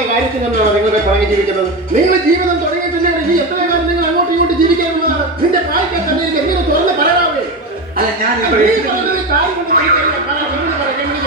തുച്ഛമായ കാര്യത്തിൽ നിന്നാണ് നിങ്ങളുടെ പഴകി ജീവിക്കുന്നത്. നിങ്ങൾ ജീവിതം തുടങ്ങിയിട്ടില്ലേ? ഈ എത്ര കാലം നിങ്ങൾ അങ്ങോട്ടും ഇങ്ങോട്ട് ജീവിക്കാനുള്ളതാണ്. നിന്റെ പ്രായത്തെ തന്നെ എങ്ങനെ തുറന്ന് പറയാവേ?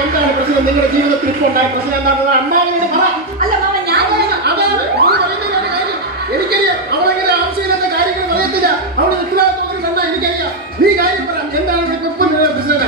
എന്താണ് പ്രശ്നം? നിങ്ങളുടെ ജീവിതത്തിൽ ഇപ്പോൾ ഉണ്ടായ പ്രശ്നം എന്താണെന്ന് അമ്മാവനോട് പറ. എനിക്കറിയാം അവളെങ്ങനെ ആവശ്യമില്ലാത്ത കാര്യങ്ങൾ പറയത്തില്ല. അവള് ഉത്തരവാദിത്വം കണ്ട എനിക്കറിയാം. നീ കാര്യം പറയാം. എന്താണ് പ്രശ്നം?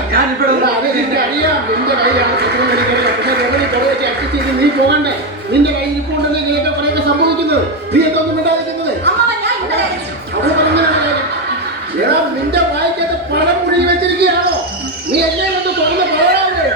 അറിയാം നിന്റെ കയ്യിലാണ് പ്രശ്നം. എനിക്കറിയാം. പക്ഷെ എവിടെ കുറേയൊക്കെ അഡ്ജസ്റ്റ് ചെയ്ത് നീ പോകണ്ടേ? നിന്റെ കയ്യിൽ ഇരിപ്പുണ്ടല്ലേ ഇങ്ങനെയൊക്കെ കുറേയൊക്കെ സംഭവിക്കുന്നത്. നീ എന്തൊന്നും മിണ്ടാതിരിക്കുന്നത്? അവള് പറഞ്ഞതാണ് കാര്യം. ഏതാ നിന്റെ വായിക്കകത്ത് പണം മുഴുകി വെച്ചിരിക്കുകയാണോ? നീ എന്നെ കൊണ്ട് തുറന്ന് പറയാവേ?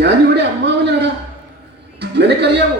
ഞാനിവിടെ അമ്മാവനാടാ. നിനക്കറിയാമോ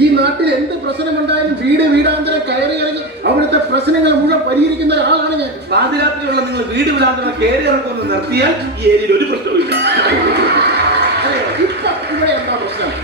ഈ നാട്ടിൽ എന്ത് പ്രശ്നമുണ്ടായാലും വീടാന്തരം കയറി ഇറങ്ങി അവിടുത്തെ പ്രശ്നങ്ങൾ മുഴുവൻ പരിഹരിക്കുന്ന ഒരാളാണ് ഞാൻ. പാതിരാത്രിയുള്ള നിങ്ങൾ വീടാന്തരം കയറി ഇറക്കുമെന്ന് നിർത്തിയാൽ ഈ ഏരിയയിൽ ഒരു പ്രശ്നവുമില്ല.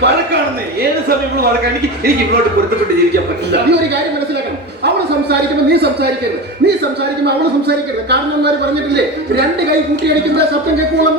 വഴക്കാണെന്ന് ഏത് സമയം വഴക്കാണ്. എനിക്ക് ഇവളോട്ട് പൊരുത്തപ്പെട്ട് ജീവിക്കാൻ പറ്റില്ല. നീ ഒരു കാര്യം മനസ്സിലാക്കണം. അവള് സംസാരിക്കുമ്പോൾ നീ സംസാരിക്കരുത്. നീ സംസാരിക്കുമ്പോൾ അവള് സംസാരിക്കരുത്. കാരണന്മാര് പറഞ്ഞിട്ടില്ലേ, രണ്ട് കൈ കൂട്ടിയടിക്കുമ്പോൾ ശബ്ദം കേൾക്കുള്ളൂ.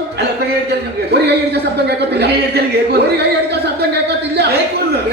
ഒരു കൈ അടിച്ചാൽ ശബ്ദം കേൾക്കത്തില്ല. ഒരു കൈ അടിച്ചാൽ ശബ്ദം കേൾക്കത്തില്ല.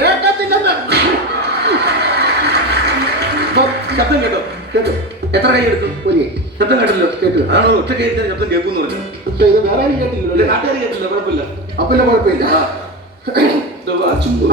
കേൾക്കത്തില്ലെന്ന് ശബ്ദം കേട്ടോ? കേട്ടോ? എത്ര കൈ എടുത്തു? ഒരു കൈ. ശബ്ദം കേട്ടല്ലോ? കേട്ടു. ആണോ? ഒറ്റ കൈ ശബ്ദം കേൾക്കുമെന്ന് പറഞ്ഞു. ഇത് വേറെ ആരും കേട്ടില്ലല്ലോ. നാട്ടുകാർ കേട്ടില്ല. കുഴപ്പമില്ല. അപ്പല്ല കുഴപ്പമില്ല.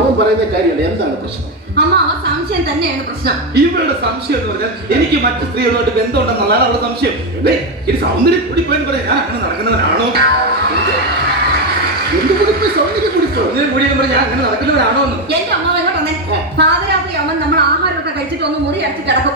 അവൻ പറയുന്ന കാര്യമല്ല. എന്താണ് പ്രശ്നം? സംശയം തന്നെയാണ് പ്രശ്നം. ഇവരുടെ സംശയം എന്ന് പറഞ്ഞാൽ എനിക്ക് മറ്റു സ്ത്രീകളുമായിട്ട് ബന്ധമുണ്ടെന്നുള്ളതാണ് അവരുടെ സംശയം. ഇത് സൗന്ദര്യം കൂടി പോയെന്ന് പറയാം. ഞാൻ അങ്ങനെ നടക്കുന്നവനാണോ? ഞാൻ അങ്ങനെ നടക്കുന്നവനാണോ? എന്റെ അമ്മ പാതിരാത്രി ആവുമ്പോൾ നമ്മൾ ആഹാരമൊക്കെ കഴിച്ചിട്ട് ഒന്ന് മുറി അടച്ച് കിടക്കും.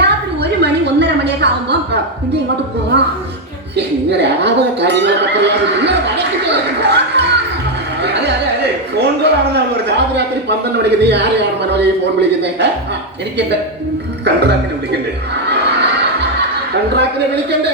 രാത്രി 1 മണി 1:30 മണിയൊക്കെ ആവുമ്പോ പിന്നെ ഇങ്ങോട്ട് പോവാം. നിങ്ങളുടെ ആകെ കാര്യങ്ങളൊക്കെ ഫോൺ കോൾ ആണെന്നാണ് പറഞ്ഞത്. രാത്രി 12 മണിക്ക് നീ ആരെയാണ് മനോജ് ഫോൺ വിളിക്കുന്നത്? എനിക്ക് എന്റെ കൺട്രാക്ടിനെ വിളിക്കണ്ടേ? കൺട്രാക്ടിനെ വിളിക്കണ്ടേ?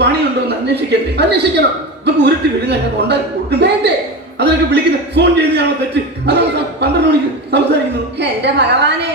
പണിയുണ്ടോ എന്ന് അന്വേഷിക്കണം. ഇതൊക്കെ ഉരുട്ടി വിടുന്ന ഉണ്ടാക്കി കൊടുക്കണ്ടേ? അതിനൊക്കെ വിളിക്കുന്നത് ഫോൺ ചെയ്യുന്നതാണോ തെറ്റ്? അതാണ് 12 മണിക്ക് സംസാരിക്കുന്നത്. എന്റെ ഭഗവാനെ,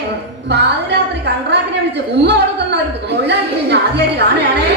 പാതിരാത്രി കൺട്രാക്ടിനെ വിളിച്ച് ഉമ്മ കൊടുക്കുന്ന ഒരു തൊഴിലാളി ഞാൻ ആദ്യമായിട്ട് കാണുകയാണേ.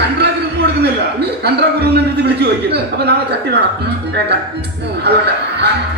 കൺട്രാക്ട് ഉമ്മ കൊടുക്കുന്നില്ല. കൺട്രാക്ട് ഒരു വിളിച്ചു ചോദിക്കും. അപ്പൊ നാളെ ചട്ടി വേണം. വേണ്ട. അതുകൊണ്ട്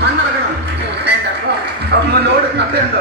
മണ്ണിറക്കണം. വേണ്ട. ലോഡ് കത്തയുണ്ടോ?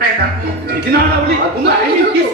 വേണ്ട. ഇതിനാണ് അവളി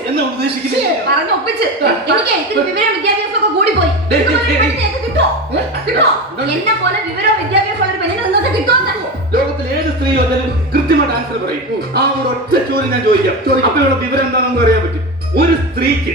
എന്ന് ഉദ്ദേശിക്കുന്നത്. പറഞ്ഞൊപ്പിച്ച് എനിക്ക് ഇത്തിരി വിവരം വിദ്യാഭ്യാസമൊക്കെ കൂടി പോയി. കിട്ടോ? എന്നെ പോലെ വിവരവും വിദ്യാഭ്യാസം ഒരു പെണ്ണിന് ഇന്നത്തെ കിട്ടുമെന്ന്. ലോകത്തിൽ ഏത് സ്ത്രീ വന്നാലും കൃത്യമായിട്ട് ആൻസർ പറയും. ആ ഒരു ഒറ്റ ചോദ്യം ഞാൻ ചോദിക്കാം. അപ്പൊ ഇവിടെ വിവരം എന്താണെന്ന് അറിയാൻ പറ്റും. ഒരു സ്ത്രീക്ക്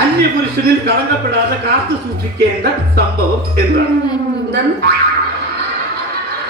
അന്യപുരുഷനിൽ കളങ്കപ്പെടാതെ കാത്തു സൂക്ഷിക്കേണ്ട സംഭവം എന്താണ്?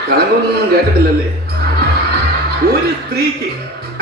കളങ്കമൊന്നും കേട്ടിട്ടില്ലല്ലേ? ഒരു സ്ത്രീക്ക്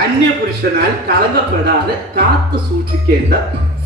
അന്യപുരുഷനാൽ കളങ്കപ്പെടാതെ കാത്തു സൂക്ഷിക്കേണ്ട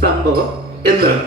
സംഭവം എന്താണ്?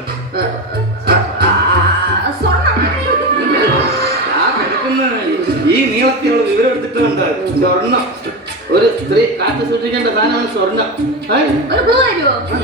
ഈ നീളത്തിലുള്ള വിവരം എടുത്തിട്ടുണ്ട്. സ്വർണം. ഒരു സ്ത്രീ കാത്തു സൂക്ഷിക്കേണ്ട സാധനമാണ് സ്വർണം.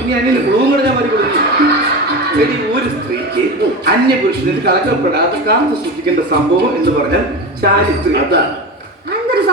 ഇനി അതിന് ഗ്ലൂവും കൂടെ ഞാൻ കൊടുക്കും. ഒരു സ്ത്രീക്ക് അന്യപുരുഷനിൽ കളങ്കപ്പെടാതെ കാത്തു സൂക്ഷിക്കേണ്ട സംഭവം എന്ന് പറഞ്ഞാൽ ചാരിത്രം. അതാണ്. അതെന്തൊരു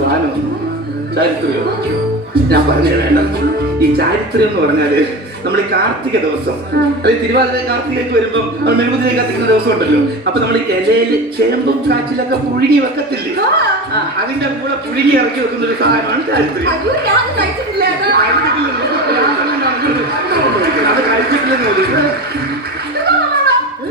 സാധനം? ചാരിത്രം. ഞാൻ പറഞ്ഞു വേണ്ട. ഈ ചാരിത്രം എന്ന് പറഞ്ഞാല് നമ്മൾ ഈ കാർത്തിക ദിവസം, അതായത് തിരുവാതിര കാർത്തികയ്ക്ക് വരുമ്പം നമ്മൾ മെഴുകുതിരി കത്തിക്കുന്ന ദിവസം ഉണ്ടല്ലോ. അപ്പൊ നമ്മൾ ഈ ഇലയില് ചേമ്പും കാച്ചിലൊക്കെ പുഴുങ്ങി വെക്കത്തില്ലേ? അതിന്റെ കൂടെ പുഴുങ്ങി ഇറക്കി വെക്കുന്ന ഒരു സാധനമാണ് ചാരിത്രം. അത് കഴിച്ചിട്ടില്ലെന്ന് തോന്നുന്നു.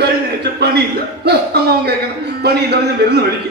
കഴിഞ്ഞ ആഴ്ച പണിയില്ല. അമ്മാവൻ കേൾക്കണം. പണിയില്ല. ഞാൻ വരുന്ന വഴിക്ക്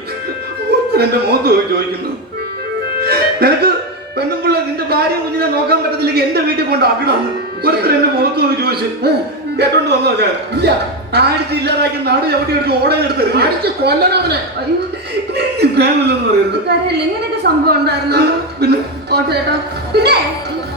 എന്റെ മുഖത്ത് പോയി ചോദിക്കുന്നു, നിനക്ക് പെണ്ണുമ്പിള്ള നിന്റെ ഭാര്യ കുഞ്ഞിനെ നോക്കാൻ പറ്റത്തില്ലെങ്കിൽ എന്റെ വീട്ടിൽ കൊണ്ടാക്കണമെന്ന് ഒരുത്തർ എന്റെ മുഖത്ത് പോയി ചോദിച്ചു. കേട്ടോണ്ട് വന്നോ? ഞാൻ ആഴ്ച ഇല്ലാതാക്കി നാട് ചവിട്ടി എടുത്ത് ഓടയെടുത്ത് കൊല്ലണവനെ ഇങ്ങനെയൊക്കെ സംഭവം ഉണ്ടായിരുന്നു. പിന്നെ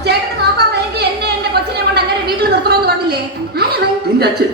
ചേട്ടൻ നോക്കാൻ വേണ്ടി എന്നെ എന്റെ കൊച്ചിനെ കൊണ്ട് അങ്ങനെ വീട്ടിൽ നിർത്തണമെന്ന് പറഞ്ഞില്ലേ? നിന്റെ അച്ഛൻ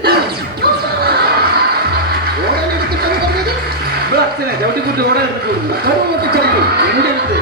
ഇവിടെ അച്ഛനെ ചവിട്ടിക്കുട്ടി ഓടെ എടുത്തിട്ട് കൊടുക്കും എന്റെ അടുത്ത്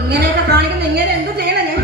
ഇങ്ങനെയൊക്കെ കാണിക്കുന്ന ഇങ്ങനെ എന്ത് ചെയ്യണം ഞാൻ?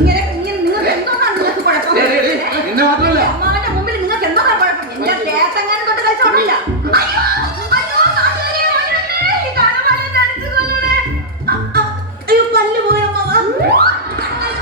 ഇങ്ങനെ നിങ്ങൾക്ക് എന്താണ് നിങ്ങൾക്ക് കുഴപ്പം? എന്നെ മാത്രമല്ല അമ്മാവന്റെ മുമ്പിൽ നിങ്ങൾക്ക് എന്താണ് കുഴപ്പം? എന്റെ ലേസെങ്ങാനും കൊണ്ട് കഴിച്ചോണ്ടില്ല. അയ്യോ അയ്യോ നാട്ടുകാരെ ഓടണേ, ഈ കാണുവാനെ തടിച്ചു കൊല്ലണേ. അയ്യോ പല്ല് പോയി അമ്മാവ.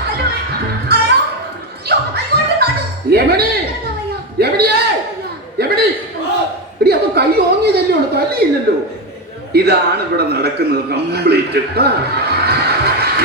പല്ല് പോയി. അയ്യോ അയ്യോ അങ്ങോട്ട് നടു. എവിടെ എവിടെയാ എവിടെ എടി അപ്പൊ കൈ ഓങ്ങിയതല്ലേ ഉള്ളൂ, തല്ലിയില്ലല്ലോ. ഇതാണ് ഇവിടെ നടക്കുന്നത് കംപ്ലീറ്റ്.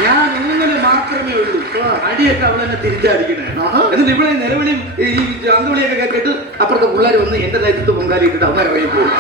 ഞാൻ ഇങ്ങനെ മാത്രമേ ഉള്ളൂ. അടിയൊക്കെ അവൾ എന്നെ തിരിച്ചടിക്കണേ. എന്നിട്ട് ഇവിടെ നിലവിളിയും ഈ അന്തുവിളിയൊക്കെ കേട്ടിട്ട് അപ്പുറത്തെ പിള്ളേർ വന്ന് എന്റെ രാജ്യത്ത് പൊങ്കാലി ഇട്ടിട്ട് അവന്മാർ ഇറങ്ങി പോകും.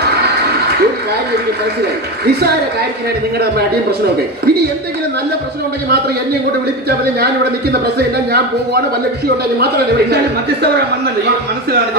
ഒരു കാര്യം എനിക്ക് മനസ്സിലായി, നിസ്സാര കാര്യത്തിനാണ് നിങ്ങളുടെ അടിയും പ്രശ്നമൊക്കെ. ഇനി എന്തെങ്കിലും നല്ല പ്രശ്നം ഉണ്ടെങ്കിൽ മാത്രം എന്നെ ഇങ്ങോട്ട് വിളിപ്പിച്ചാൽ മതി. ഞാൻ ഇവിടെ നിൽക്കുന്ന പ്രശ്നമില്ല, ഞാൻ പോവാണ്. വല്ല വിഷയം ഉണ്ടെങ്കിൽ മാത്രമേ മധ്യസ്ഥവരെ വന്നല്ലോ ഈ മനസ്സിലാണ്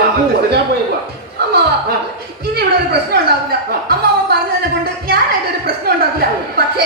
ഞാൻ പോയേക്കുവാ. അമ്മാവ ഇനി ഇവിടെ ഒരു പ്രശ്നം ഉണ്ടാവില്ല. അമ്മാവ പറഞ്ഞതിനെ കൊണ്ട് ഞാനായിട്ട് ഒരു പ്രശ്നം ഉണ്ടാക്കില്ല. പക്ഷേ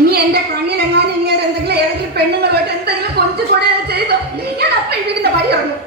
ഇനി എന്റെ കണ്ണിലെങ്ങാനും ഇനി എന്തെങ്കിലും ഏതെങ്കിലും പെണ്ണുങ്ങളുമായിട്ട് എന്തെങ്കിലും കൊഞ്ചു കൊടയോ ചെയ്തോ ഞാൻ അപ്പൊ ഇതിന്റെ പടി ഇറങ്ങും.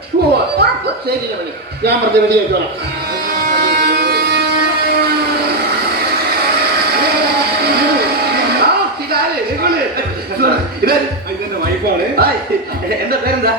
ഉറപ്പ്. ശരി രമണി, ഞാൻ പറഞ്ഞ റെഡിയായിക്കോളാം. എന്താ പേരെന്താ?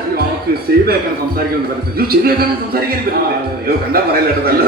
ചെയ്തേക്കാൻ സംസാരിക്കാൻ പറ്റും. ചെവിയേക്കാണ് സംസാരിക്കാനും പറ്റില്ല. അയ്യോ കണ്ടാ പറയല്ലോ നല്ല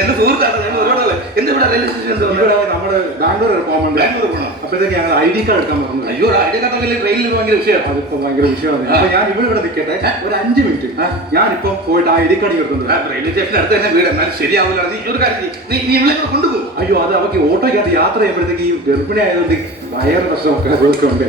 എന്റെ സുഹൃത്താണ്. ഒരുപാടല്ലേ എന്താ ഇവിടെ റെയിൽവേ സ്റ്റേഷൻ ഇവിടെ നമ്മുടെ ബാംഗ്ലൂർ പോകാൻ ബാംഗ്ലൂർ പോകണം. അപ്പോഴത്തേക്ക് ഞാൻ ID കാർഡ് എടുക്കാൻ പറഞ്ഞു. അയ്യോ ഐഡിയ കാർഡ് ട്രെയിനിൽ ഭയങ്കര വിഷയമാണ്. അതിപ്പോ ഭയങ്കര വിഷയമാണ്. അപ്പൊ ഞാൻ ഇവിടെ നിൽക്കട്ടെ ഒരു 5 മിനിറ്റ്. ഞാനിപ്പോ പോയിട്ട് ID കാർഡ് എടുക്കുന്നത്. റെയിൽവേ സ്റ്റേഷൻ്റെ അടുത്ത് തന്നെ വീട്. എന്നാലും ശരിയാവില്ല. നീ ഒരു കാര്യം നീ ഇവളെ കൊണ്ടുപോകും. അയ്യോ അത് അവർക്ക് ഓട്ടോയ്ക്കകത്ത് യാത്ര ചെയ്യുമ്പോഴത്തേക്ക് ഈ ഗർഭിണി ആയതുകൊണ്ട് വയറ് പ്രശ്നമൊക്കെ അതൊക്കെ ഉണ്ട്.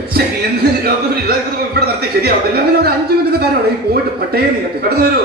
ഇവിടെ നിർത്തി ശരിയാവത്തില്ല. അങ്ങനെ ഒരു 5 മിനിറ്റ് കാര്യമാണ്. ഈ പോയിട്ട് പട്ടയെ നീക്കട്ടെ. പെട്ടെന്ന് വരൂ.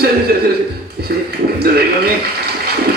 ശരി ശരി ശരി ശരി. എന്റെ ദൈവമേ,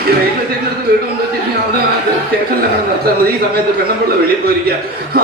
ഈ റെയിൽവേ സ്റ്റേഷനടുത്ത് വീട് കൊണ്ടുവച്ചിട്ട് അവിടെ സ്റ്റേഷനിലാണ് നിർത്തുന്നത്. ഈ സമയത്ത് പെണ്ണുമ്പോൾ വെളിയിൽ പോയിരിക്കുക.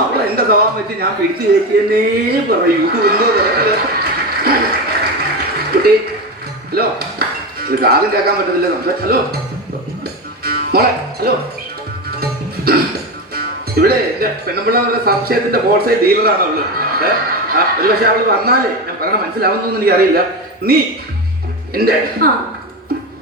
അവിടെ എന്റെ സ്വഭാവം വെച്ച് ഞാൻ പിടിച്ചു കയറ്റിയെന്നേ പറയൂ. എന്തോ കുട്ടി, ഹലോ, ഇത് ആദ്യം കേൾക്കാൻ പറ്റുന്നില്ല. ഹലോ മോളെ, ഹലോ. ഇവിടെ എന്റെ പെണ്ണുമ്പിള്ള സംശയത്തിന്റെ ഹോൾസെയിൽ ഡീലറാണ് അവള്. ഒരു പക്ഷെ അവള് വന്നാലേ ഞാൻ പറയണ മനസ്സിലാവുന്നൊന്നും എനിക്കറിയില്ല. നീ എന്റെ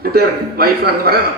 കൂട്ടുകാരൻ വൈഫാണെന്ന് പറയണം.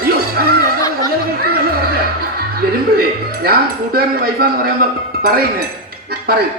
അയ്യോ വരുമ്പോഴേ ഞാൻ കൂട്ടുകാരൻ്റെ വൈഫാന്ന് പറയുമ്പോ പറയുന്നേ പറയും.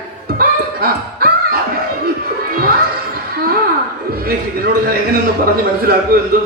ഇതിനോട് ഞാൻ എങ്ങനെയൊന്ന് പറഞ്ഞ് മനസ്സിലാക്കുമോ എന്തോ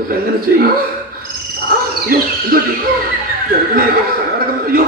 ഇപ്പൊ എങ്ങനെ ചെയ്യും? അയ്യോ എന്തോ അയ്യോ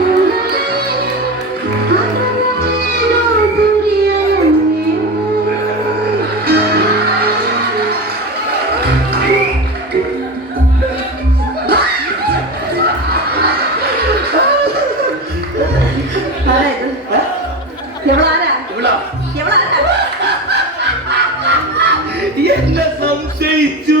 എന്നെ സംശയിച്ചു.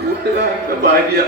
കൂട്ടുകാരന്റെ ഭാര്യ.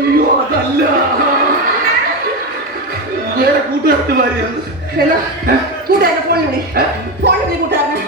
അയ്യോ അതല്ല, കൂട്ടുകാരന്റെ ഭാര്യ.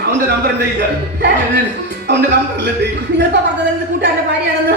അവന്റെ നമ്പർ എന്റെ ഇല്ല. അവന്റെ നമ്പർ അല്ല കൂട്ടുകാരന്റെ ഭാര്യയാണെന്ന്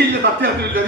ഇല്ല. സത്യമില്ല.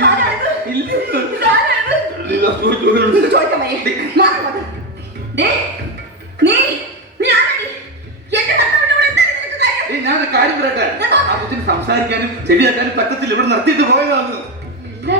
ഞാനൊരു കാര്യം പറയട്ടെ, ആ കൊച്ചിന് സംസാരിക്കാനും ചെവിയാക്കാനും പറ്റത്തില്ല. ഇവിടെ നിർത്തിയിട്ട് പോയതാണ്.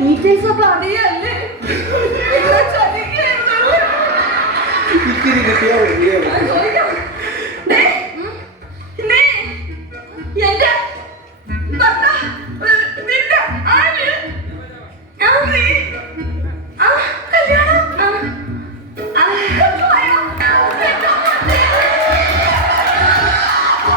ഡീറ്റെയിൽസ് ഒക്കെ അറിയാല്ലേ?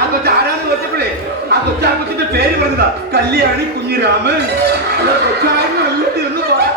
ആ കൊച്ചു ആരാന്ന് ചോദിച്ചപ്പോഴേ ആ കൊച്ചിന്റെ പേര് പറഞ്ഞതാ കല്യാണി കുഞ്ഞിരാമൻ. കൊച്ചാരും അല്ലേ എന്ന് പറയാം.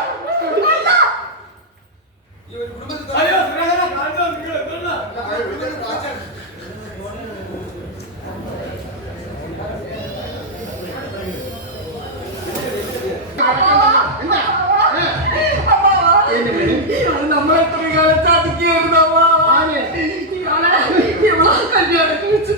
ഇടയ്ക്ക് വെച്ച്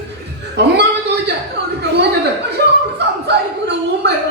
അമ്മാവൻ ചോദിക്കട്ടെ. പക്ഷെ അവള് സംസാരിക്കൂല ഊമയാണ്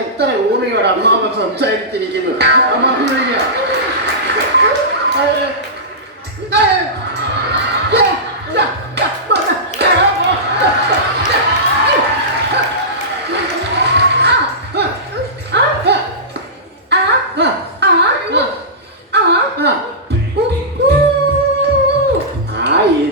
എത്ര ഊമയോട് അമ്മാവൻ സംസാരിച്ചിരിക്കുന്നു. അമ്മാവൻ ചോദിക്കാം.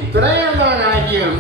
ഇത്രയുള്ള കാര്യം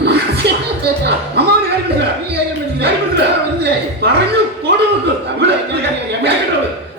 അമ്മാവന് കാര്യം മനസ്സിലായി. പറഞ്ഞു കൊടുക്കും.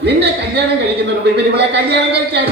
നിന്റെ കല്യാണം കഴിക്കുന്നുണ്ട് ഇവർ ഇവളെ കല്യാണം കഴിച്ചാൽ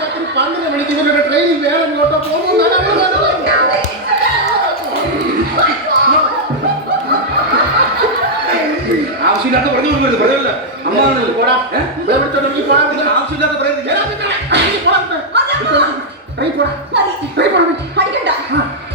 രാത്രി 12 മണിക്ക് ട്രെയിനിൽ വേറെ ഇങ്ങോട്ടോ പോകുന്നു. ആവശ്യമില്ലാത്ത പറഞ്ഞു കൊടുക്കരുത്. പറയല്ല അമ്മാവന് ആവശ്യമില്ലാത്ത പറയുന്നില്ല. പഠിക്കണ്ട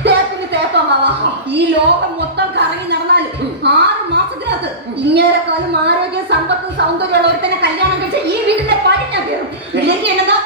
തേപ്പിന് തേപ്പമാവാ. ഈ ലോകം മൊത്തം കറങ്ങി നടന്നാലും 6 മാസത്തിനകത്ത് ഇങ്ങേരെക്കാളും ആരോഗ്യ സമ്പത്തും സൗന്ദര്യമുള്ള ഒരുത്തനെ കല്യാണം കഴിച്ച ഈ വീടിന്റെ പടി ഞാൻ കയറും. ഇല്ലെങ്കിൽ എന്നതാ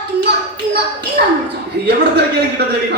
എവിടെ തിരക്കിയാലും കിട്ടത്തില്ല.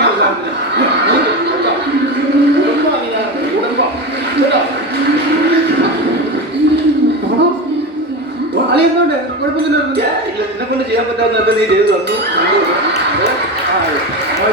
നിന്നെ കൊണ്ട് ചെയ്യാൻ പറ്റാവുന്ന നീ ചെയ്തു തന്നു.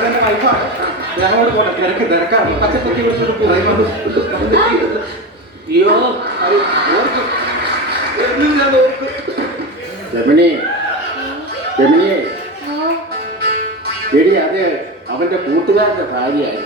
തന്നെ വൈഫാണ്. ഞങ്ങളോട് പോട്ടെ. തിരക്കാണ്. പച്ചപ്പൊക്കെ വിളിച്ചിട്ട് അയ്യോ അത് ഓർക്കും. എന്നും ഞാൻ ഓർക്കും. രമണിയെ എടി അത് അവന്റെ കൂട്ടുകാരന്റെ ഭാര്യയായി.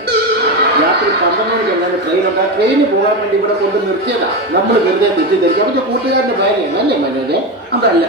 രാത്രി 12 മണിക്ക് എന്തായാലും ട്രെയിൻ ഉണ്ട്. ആ ട്രെയിനിൽ പോകാൻ വേണ്ടി ഇവിടെ കൊണ്ട് നിർത്തിയതാ. നമ്മൾ വെറുതെ തെറ്റിദ്ധരിക്കും. അവന്റെ കൂട്ടുകാരന്റെ ഭാര്യയാണ് അല്ലേ മനോജ്? അതല്ല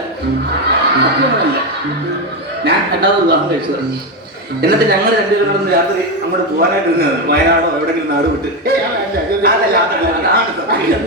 സത്യമല്ല. ഞാൻ 2ാമത് വിവാഹം കഴിച്ചതാണ്. എന്നിട്ട് ഞങ്ങൾ രണ്ടുപേരും രാത്രി അങ്ങോട്ട് പോകാനായിട്ട് വയനാടോ എവിടെങ്കിലും നാട് വിട്ട്. അതല്ല അതാണ് സത്യം.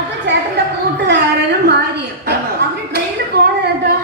അത് ചേട്ടന്റെ കൂട്ടുകാരനും ഭാര്യയും അവര് ട്രെയിനിൽ പോണ കേട്ടോ.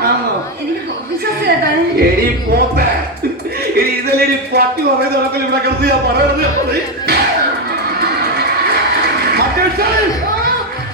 എനിക്ക് വിശ്വസിച്ച് കേട്ടോ. എടി പോത്തെ എടി ഇതല്ലേ പട്ടി പറയുന്ന കണക്കിൽ ഇവിടെ കിടന്ന് ഞാൻ പറയണത്. Attention!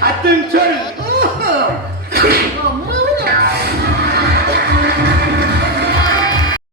Attention!